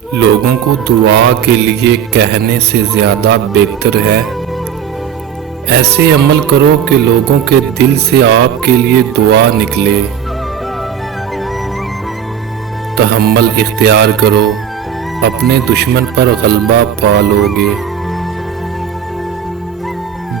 لوگوں کو دعا کے لیے کہنے سے زیادہ بہتر ہے ایسے عمل کرو کہ لوگوں کے دل سے آپ کے لیے دعا نکلے۔ تحمل اختیار کرو، اپنے دشمن پر غلبہ پا لو گے۔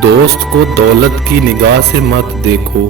دوست کو دولت کی نگاہ سے مت دیکھو،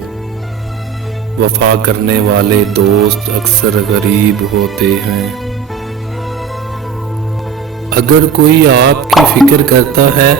وفا کرنے والے دوست اکثر غریب ہوتے ہیں۔ اگر کوئی آپ کی فکر کرتا ہے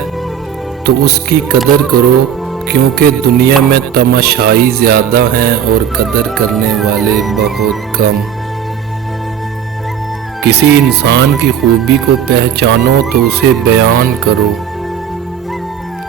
تو اس کی قدر کرو، کیونکہ دنیا میں تماشائی زیادہ ہیں اور قدر کرنے والے بہت کم۔ کسی انسان کی خوبی کو پہچانو تو اسے بیان کرو،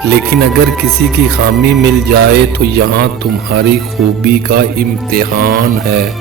لیکن اگر کسی کی خامی مل جائے تو یہاں تمہاری خوبی کا امتحان ہے۔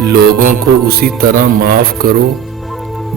لوگوں کو اسی طرح معاف کرو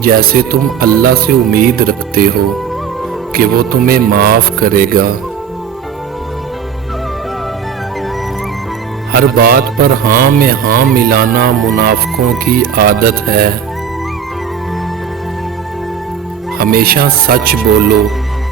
جیسے تم اللہ سے امید رکھتے ہو کہ وہ تمہیں معاف کرے گا۔ ہر بات پر ہاں میں ہاں ملانا منافقوں کی عادت ہے۔ ہمیشہ سچ بولو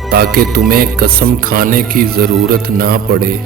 تاکہ تمہیں قسم کھانے کی ضرورت نہ پڑے۔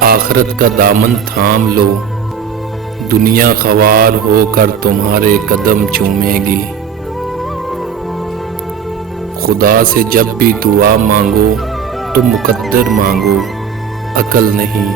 آخرت کا دامن تھام لو، دنیا خوار ہو کر تمہارے قدم چومے گی۔ خدا سے جب بھی دعا مانگو تو مقدر مانگو، عقل نہیں،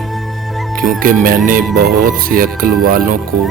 کیونکہ میں نے بہت سے عقل والوں کو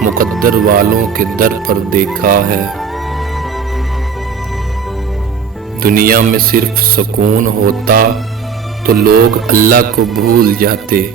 مقدر والوں کے در پر دیکھا ہے۔ دنیا میں صرف سکون ہوتا تو لوگ اللہ کو بھول جاتے۔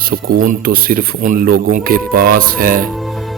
سکون تو صرف ان لوگوں کے پاس ہے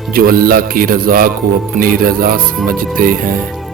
جو اللہ کی رضا کو اپنی رضا سمجھتے ہیں۔